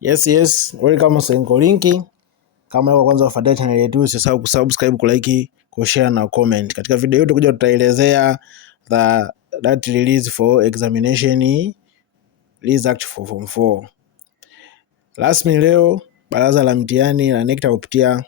Yes, welcome Senko Link. Kama leo kwanza ufuatilia channel yetu, usisahau kusubscribe, kulike, kushare na comment. Katika video yetu tutaelezea that release for examination result for form 4. Rasmi leo Baraza la Mtihani la NECTA kupitia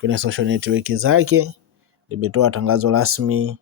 kwenye social network zake limetoa tangazo rasmi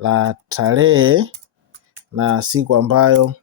la tarehe na siku ambayo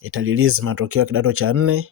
itarelease matokeo ya kidato cha 4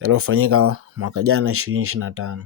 yaliyofanyika mwaka jana 2025.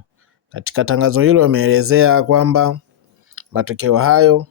Katika tangazo hilo wameelezea kwamba matokeo hayo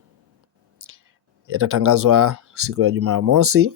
yatatangazwa siku ya Jumamosi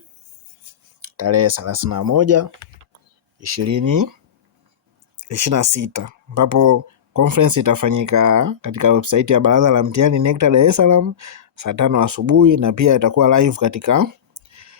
tarehe 31/2026 ambapo conference itafanyika katika website ya Baraza la Mtihani NECTA Dar es Salaam saa 5 asubuhi, na pia itakuwa live katika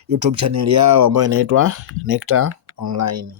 YouTube channel yao ambayo inaitwa NECTA Online.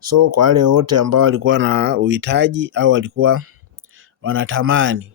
So kwa wale wote ambao walikuwa na uhitaji au walikuwa wanatamani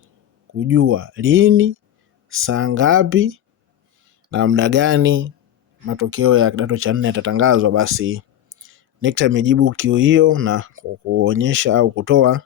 kujua lini, saa ngapi na muda gani matokeo ya kidato cha 4 yatatangazwa, basi NECTA imejibu kiu hiyo na kuonyesha au kutoa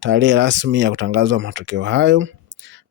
tarehe rasmi ya kutangazwa matokeo hayo,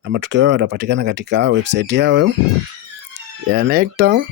na matokeo hayo yatapatikana katika website yao ya NECTA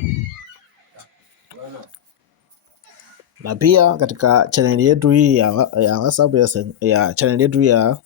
na pia katika channel yetu hii ya WhatsApp ya channel yetu ya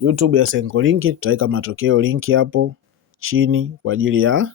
YouTube ya Senko Link. Tutaweka matokeo link hapo chini kwa ajili ya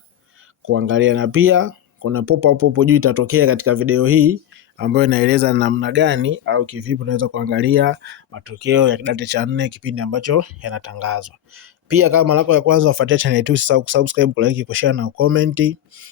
kuangalia, na pia kuna pop-up hapo juu itatokea katika video hii ambayo inaeleza namna gani au kivipi unaweza kuangalia matokeo ya kidato cha 4 kipindi ambacho yanatangazwa. Pia kama mara yako ya kwanza ufuatia channel yetu, usisahau kusubscribe, kulike, kushare na comment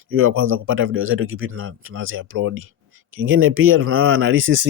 ili wa kwanza kupata video zetu kipindi tunazi upload. Kingine pia tunao analysis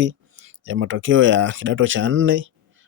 ya matokeo ya kidato cha 4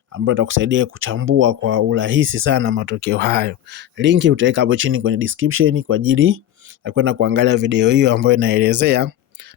ambayo itakusaidia kuchambua kwa urahisi sana matokeo hayo. Linki utaweka hapo chini kwenye description kwa ajili ya kwenda kuangalia video hiyo ambayo inaelezea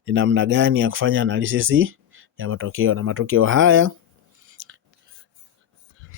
ni namna gani ya kufanya analysis ya matokeo. Na matokeo haya,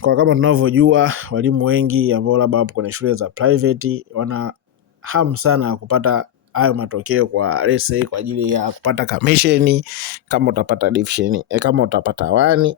kwa kama tunavyojua, walimu wengi ambao labda hapo kwenye shule za private wana hamu sana ya kupata hayo matokeo kwa let's say kwa ajili ya kupata commission. Kama utapata division kama utapata 1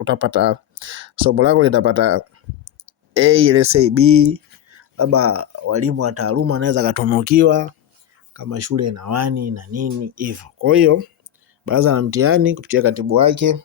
utapata somo lako litapata A, let's say B, labda walimu wa taaluma anaweza katunukiwa kama shule na 1 na nini hivyo. Kwa hiyo Baraza la Mtihani kupitia katibu wake,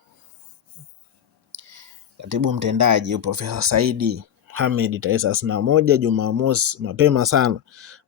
katibu mtendaji Profesa Saidi Hamed, tarehe 31 Jumamosi mapema sana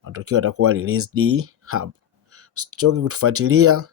matokeo yatakuwa released hapo. Usichoke kutufuatilia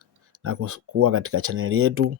na kuwa katika channel yetu.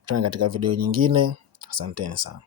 Tutana katika video nyingine. Asanteni sana.